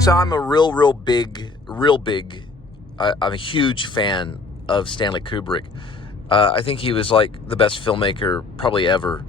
So I'm a real big, I'm a huge fan of Stanley Kubrick. I think he was like the best filmmaker probably ever.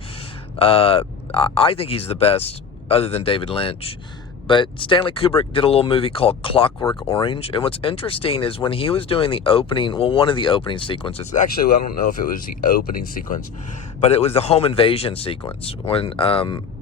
I think he's the best other than David Lynch. But Stanley Kubrick did a little movie called Clockwork Orange. And what's interesting is when he was doing the opening, well, one of the opening sequences, actually, I don't know if it was the opening sequence, but it was the home invasion sequence when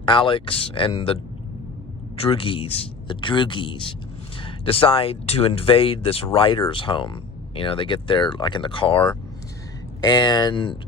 Alex and the Droogies decide to invade this writer's home. You know, they get there like in the car. And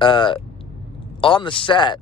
on the set,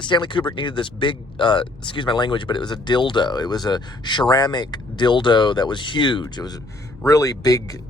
Stanley Kubrick needed this big, excuse my language, but it was a dildo. It was a ceramic dildo that was huge. It was a really big,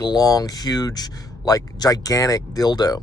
long, huge, like gigantic dildo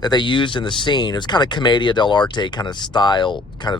that they used in the scene. It was kind of Comedia dell'arte kind of style, kind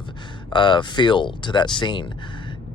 of feel to that scene.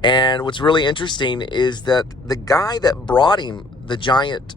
And what's really interesting is that the guy that brought him the giant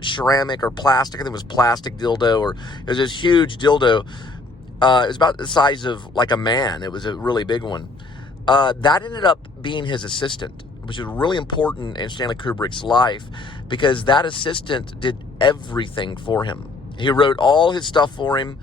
ceramic or plastic, I think it was plastic dildo, or it was this huge dildo. It was about the size of like a man. It was a really big one. That ended up being his assistant, which is really important in Stanley Kubrick's life because that assistant did everything for him. He wrote all his stuff for him,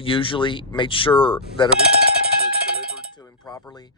usually made sure that everything was delivered to him properly.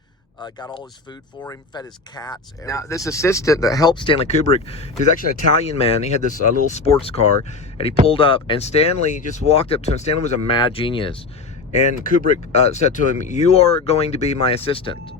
Got all his food for him, fed his cats. Now, this assistant that helped Stanley Kubrick, he was actually an Italian man. He had this little sports car, and he pulled up, and Stanley just walked up to him. Stanley was a mad genius. And Kubrick said to him, "You are going to be my assistant."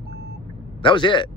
That was it.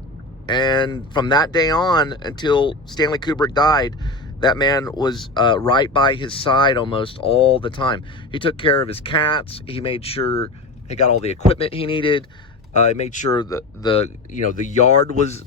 And from that day on until Stanley Kubrick died, that man was right by his side almost all the time. He took care of his cats. He made sure he got all the equipment he needed. He made sure that the yard was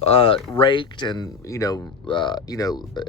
raked and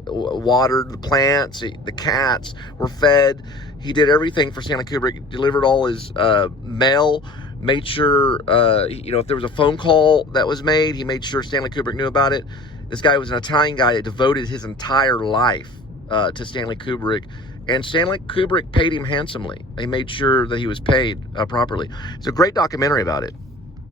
watered, the plants, the cats were fed. He did everything for Stanley Kubrick. Delivered all his mail. Made sure if there was a phone call that was made, he made sure Stanley Kubrick knew about it. This guy was an Italian guy that devoted his entire life to Stanley Kubrick. And Stanley Kubrick paid him handsomely. He made sure that he was paid properly. It's a great documentary about it.